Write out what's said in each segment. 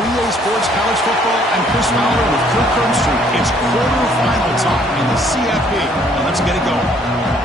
3A Sports College Football. I'm Chris Fowler with Kirk Street. It's quarterfinal time in the CFP, and let's get it going.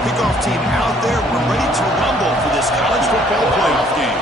Kickoff team out there. We're ready to rumble for this college football playoff game.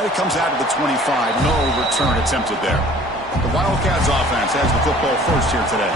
And it comes out of the 25. No return attempted there. The Wildcats offense has the football first here today.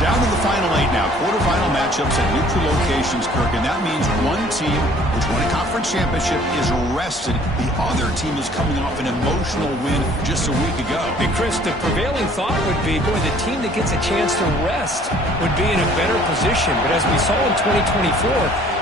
Down to the final 8 now. Quarterfinal matchups at neutral locations, Kirk. And that means one team, which won a conference championship, is rested. The other team is coming off an emotional win just a week ago. Hey, Chris, the prevailing thought would be, boy, the team that gets a chance to rest would be in a better position. But as we saw in 2024,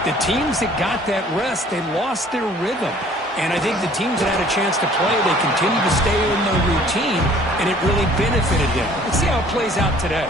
the teams that got that rest, they lost their rhythm. And I think the teams that had a chance to play, they continued to stay in their routine, and it really benefited them. Let's see how it plays out today.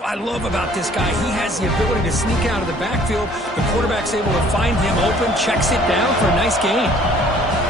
What I love about this guy, he has the ability to sneak out of the backfield. The quarterback's able to find him open, checks it down for a nice gain.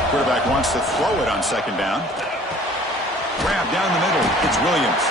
Quarterback wants to throw it on second down. Grab down the middle. It's Williams.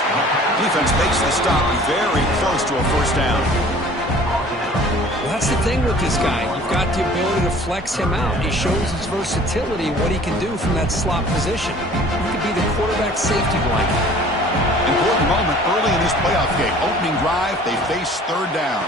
Defense makes the stop very close to a first down. Well, that's the thing with this guy. You've got the ability to flex him out. He shows his versatility, what he can do from that slot position. He could be the quarterback safety blanket. Important moment early in this playoff game. Opening drive, they face third down.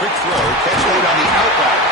Quick throw, catch made on the out route.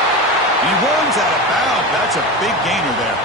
He runs out of bounds. That's a big gainer there.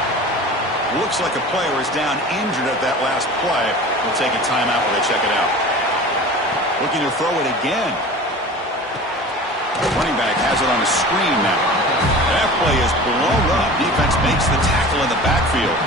Looks like a player is down injured at that last play. We'll take a timeout while they check it out. Looking to throw it again. The running back has it on a screen now. That play is blown up. Defense makes the tackle in the backfield.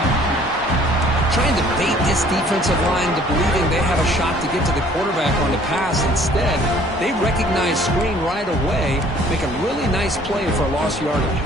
Trying to bait this defensive line to believing they have a shot to get to the quarterback on the pass. Instead, they recognize screen right away, make a really nice play for lost yardage.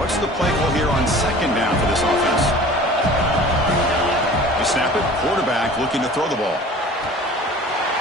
What's the play call here on second down for this offense? They snap it. Quarterback looking to throw the ball.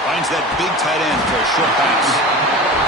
Finds that big tight end for a short pass.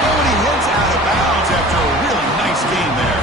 Oh, and he heads out of bounds after a really nice gain there.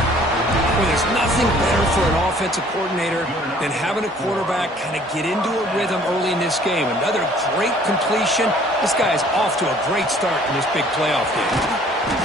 Well, there's nothing better for an offensive coordinator than having a quarterback kind of get into a rhythm early in this game. Another great completion. This guy is off to a great start in this big playoff game.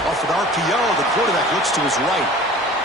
Off an RPO, the quarterback looks to his right.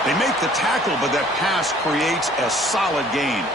They make the tackle, but that pass creates a solid gain.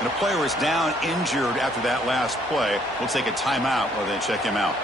And a player is down injured after that last play. We'll take a timeout while they check him out.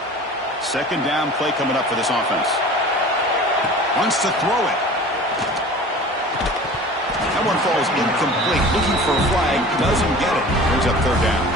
Second down play coming up for this offense. Wants to throw it. That one falls incomplete. Looking for a flag. Doesn't get it. Brings up third down.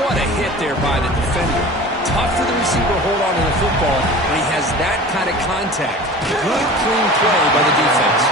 What a hit there by the defender. Tough for the receiver to hold on to the football when he has that kind of contact. Good, clean play by the defense.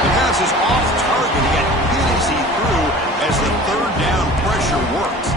The pass is off target. He got hit as he threw as the third down pressure worked.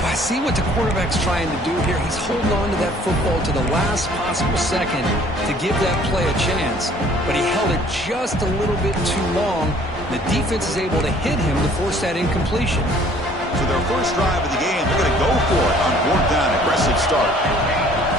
I see what the quarterback's trying to do here. He's holding on to that football to the last possible second to give that play a chance. But he held it just a little bit too long. The defense is able to hit him to force that incompletion. So their first drive of the game, they're going to go for it on fourth down. Aggressive start.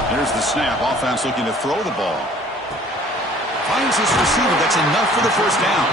Here's the snap. Offense looking to throw the ball. Finds his receiver. That's enough for the first down.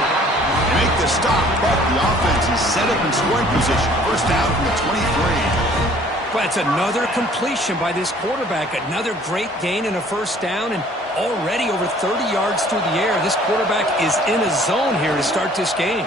They make the stop, but the offense is set up in scoring position. First down from the 23. But it's another completion by this quarterback. Another great gain and a first down, and already over 30 yards through the air. This quarterback is in a zone here to start this game.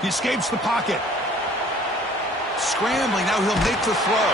He escapes the pocket. Scrambling, now he'll make the throw.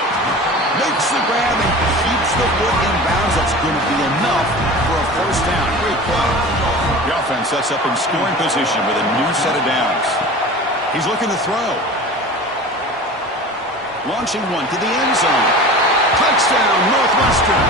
Makes the grab and keeps the foot in bounds. That's going to be enough for a first down. Great play. offense sets up in scoring position with a new set of downs. He's looking to throw. Launching one to the end zone. Touchdown, Northwestern,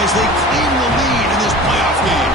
as they claim the lead in this playoff game.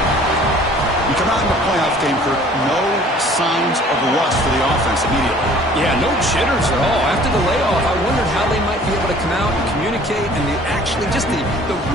You come out in the playoff game, Kirk, no signs of rust for the offense immediately. Yeah, no jitters at all. After the layoff, I wondered how they might be able to come out and communicate and actually just the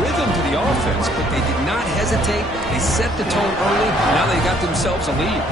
rhythm to the offense. But they did not hesitate. They set the tone early. Now they got themselves a lead.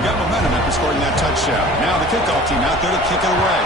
Got momentum after scoring that touchdown. Now the kickoff team out there to kick it away.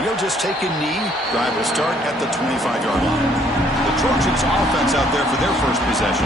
And he'll just take a knee. Drive will start at the 25-yard line. The Trojans offense out there for their first possession.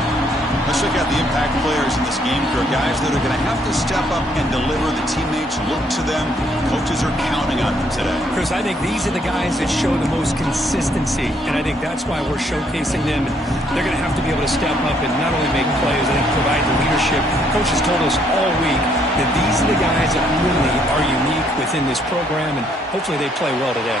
Let's check out the impact players in this game, for guys that are going to have to step up and deliver. The teammates look to them. Coaches are counting on them today. Chris, I think these are the guys that show the most consistency, and I think that's why we're showcasing them. They're going to have to be able to step up and not only make plays, I think provide the leadership. Coaches told us all week that these are the guys that really are unique within this program, and hopefully they play well today.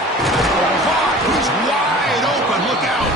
He's wide open. Look out.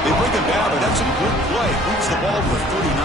They bring him down, but that's a good play. Moves the ball to 39.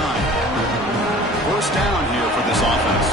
First down here for this offense.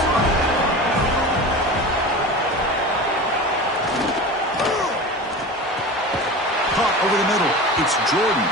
Caught over the middle. It's Jordan.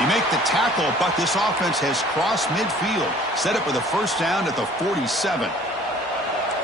You make the tackle, but this offense has crossed midfield. Set up with a first down at the 47.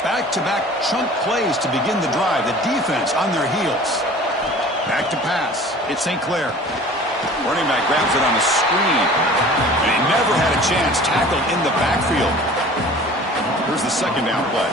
Back-to-back chunk plays to begin the drive. The defense on their heels. Back to pass. It's St. Clair. Running back grabs it on the screen. And he never had a chance. Tackled in the backfield. Here's the second down play.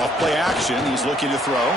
Off play action. He's looking to throw. Oh,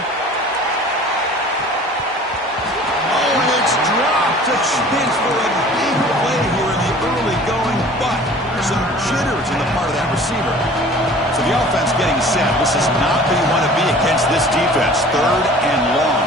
and it's dropped. A chance for a big play here in the early going, but some jitters in the part of that receiver. So the offense getting set. This is not where you want to be against this defense. Third and long.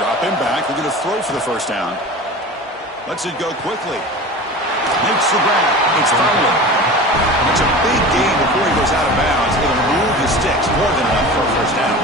Drop him back. They're going to throw for the first down. Lets it go quickly. Makes the grab. It's followed. It's a big gain before he goes out of bounds. It'll move the sticks. More than enough for a first down.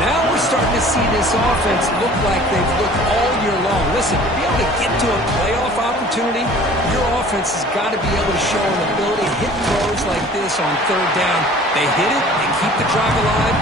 Now we're starting to see this offense look like they've looked all year long. Listen, to be able to get to a playoff opportunity, your offense has got to be able to show an ability to hit throws like this on third down. They hit it, they keep the drive alive.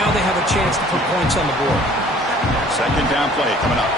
Now they have a chance to put points on the board. Second down play coming up.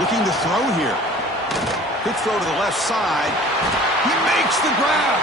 Looking to throw here. Quick throw to the left side. He makes the grab.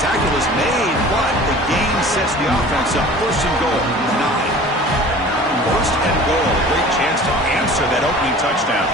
Tackle is made, but the gain sets the offense up. First and goal, 9. First and goal, a great chance to answer that opening touchdown.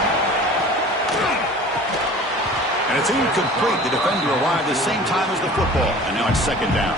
And it's incomplete. The defender arrived the same time as the football, and now it's second down.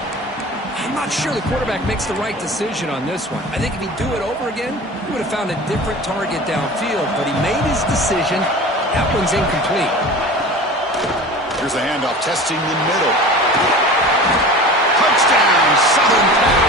I'm not sure the quarterback makes the right decision on this one. I think if he'd do it over again, he would have found a different target downfield, but he made his decision. That one's incomplete. Here's a handoff, testing the middle. Touchdown, Southern Cal,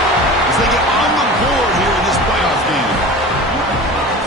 as they get on the board here in this playoff game.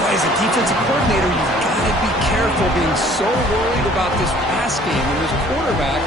Well, as a defensive coordinator, you've got to be careful being so worried about this pass game and this quarterback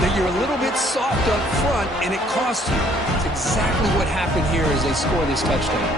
that you're a little bit soft up front, and it costs you. It's exactly what happened here as they score this touchdown.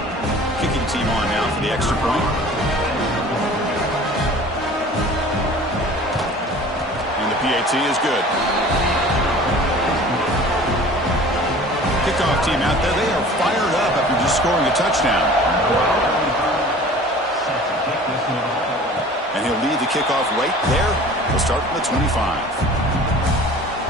Kicking team on now for the extra point. PAT is good. Kickoff team out there. They are fired up after just scoring a touchdown. And he'll lead the kickoff right there. We'll start from the 25.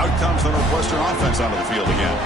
Out comes the Northwestern offense onto the field again.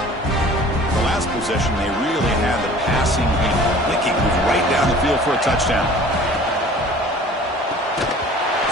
The last possession, they really had the passing game clicking. Moved right down the field for a touchdown.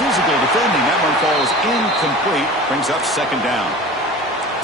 Physical defending. That one falls incomplete. Brings up second down.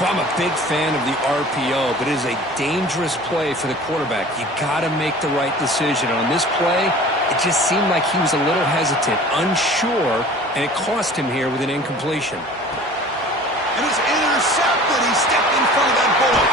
Well, I'm a big fan of the RPO, but it is a dangerous play for the quarterback. You got to make the right decision. On this play, it just seemed like he was a little hesitant, unsure, and it cost him here with an incompletion. And it's intercepted. He stepped in front of that bullet.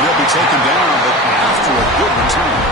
He'll be taken down, but after a good return.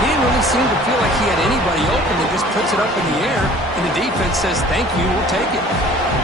He didn't really seem to feel like he had anybody open. He just puts it up in the air, and the defense says, thank you, we'll take it.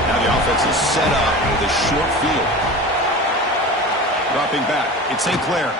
Now the offense is set up with a short field. Dropping back, it's St. Clair.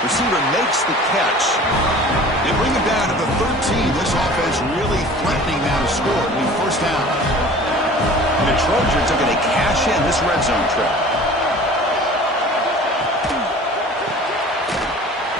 Receiver makes the catch. They bring him down to the 13. This offense really threatening now to score. It'll be first down. And the Trojans are going to cash in this red zone trip.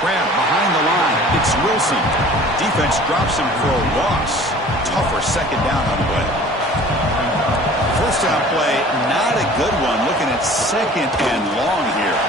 Grab behind the line. It's Wilson. Defense drops him for a loss. Tougher second down on the way. First down play, not a good one. Looking at second and long here.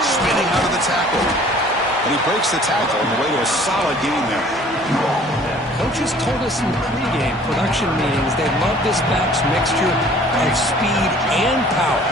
Spinning out of the tackle. And he breaks the tackle on the way to a solid gain there. Coaches told us in the pregame production meetings they love this back's mixture of speed and power.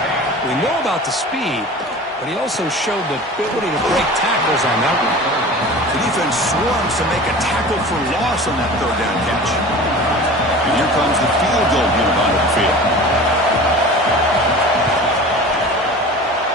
We know about the speed, but he also showed the ability to break tackles on that one. The defense swarms to make a tackle for loss on that third down catch. And here comes the field goal unit onto the field.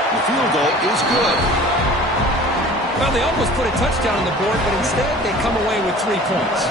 The field goal is good. Well, they almost put a touchdown on the board, but instead they come away with 3 points.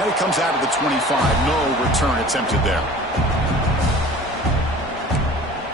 And it comes out of the 25. No return attempted there.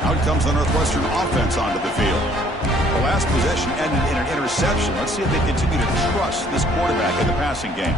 Out comes the Northwestern offense onto the field. The last possession ended in an interception. Let's see if they continue to trust this quarterback in the passing game.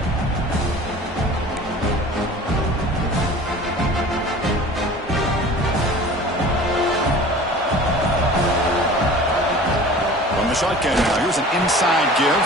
The shotgun now. Here's an inside give.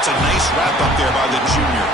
It's a nice wrap up there by the junior.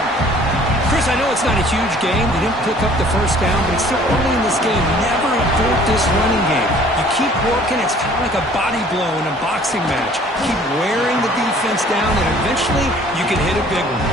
Chris, I know it's not a huge game. They didn't pick up the first down, but it's still early in this game. Never abort this running game. You keep working. It's kind of like a body blow in a boxing match. Keep wearing the defense down, and eventually you can hit a big one.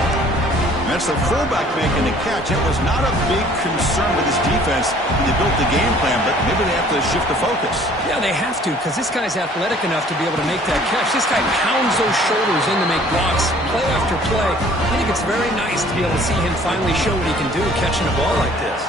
That's the fullback making the catch. It was not a big concern with this defense when they built the game plan, but maybe they have to shift the focus. Yeah, they have to, because this guy's athletic enough to be able to make that catch. This guy pounds those shoulders in to make blocks, play after play. I think it's very nice to be able to see him finally show what he can do catching a ball like this.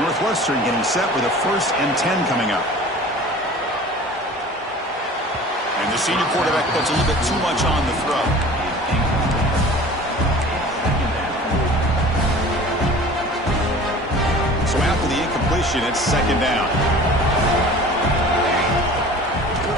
Northwestern getting set with a 1st and 10 coming up. And the senior quarterback puts a little bit too much on the throw. So after the incompletion, it's 2nd down.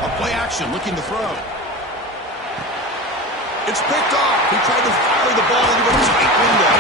A play action, looking to throw. It's picked off. He tried to fire the ball into a tight window.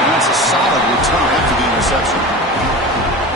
And that's a solid return after the interception.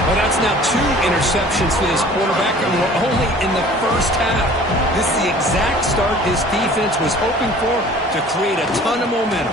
Well, that's now 2 interceptions for this quarterback, and we're only in the first half. This is the exact start this defense was hoping for to create a ton of momentum.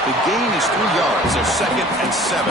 The gain is 3 yards. They're 2nd and 7.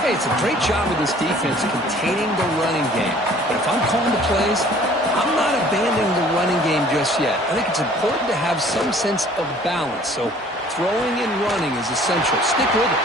Hey, it's a great job of this defense containing the running game. But if I'm calling the plays, I'm not abandoning the running game just yet. I think it's important to have some sense of balance. So throwing and running is essential. Stick with it.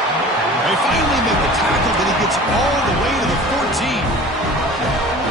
They finally make the tackle, but he gets all the way to the 14.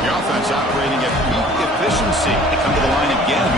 The offense operating at peak efficiency. They come to the line again.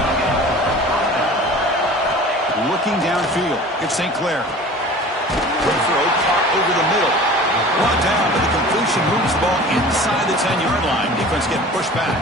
Looking downfield, it's St. Clair. Quick throw, caught over the middle. Brought down, but the completion moves the ball inside the 10-yard line. Defense getting pushed back.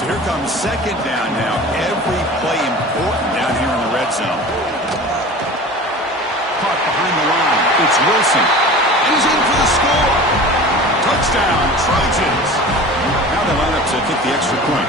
So here comes 2nd down now. Every play important down here in the red zone. Caught behind the line. It's Wilson. And he's in for the score. Touchdown, Trojans. Now they line up to kick the extra point.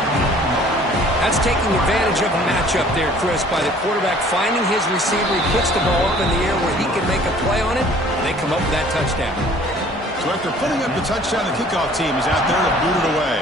That's taking advantage of a matchup there, Chris, by the quarterback finding his receiver. He puts the ball up in the air where he can make a play on it, and they come up with that touchdown. So after putting up the touchdown, the kickoff team is out there to boot it away.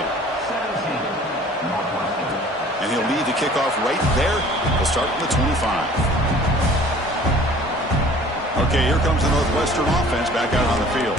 And he'll lead the kickoff right there. He'll start from the 25. Okay, here comes the Northwestern offense back out on the field.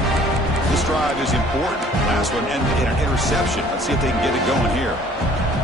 This drive is important. Last one ended in an interception. Let's see if they can get it going here.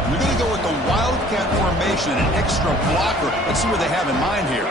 We're going to go with the Wildcat formation and an extra blocker. Let's see what they have in mind here.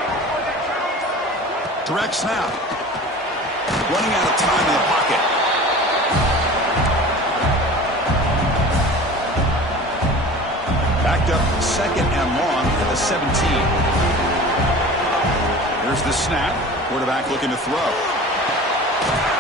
Direct snap. Running out of time in the pocket. Backed up 2nd and long at the 17. Here's the snap. Quarterback looking to throw.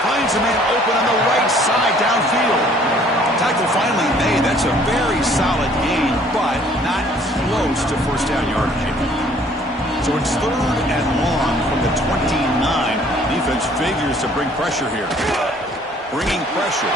Finds a man open on the right side downfield. Tackle finally made. That's a very solid gain, but not close to first down yardage. So it's 3rd and long from the 29. Defense figures to bring pressure here. Bringing pressure.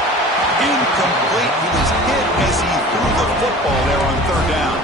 Incomplete. He was hit as he threw the football there on 3rd down.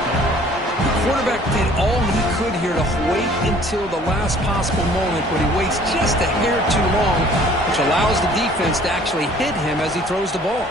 The quarterback did all he could here to wait until the last possible moment, but he waits just a hair too long, which allows the defense to actually hit him as he throws the ball.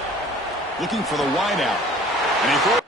Looking for the wideout. And he throws.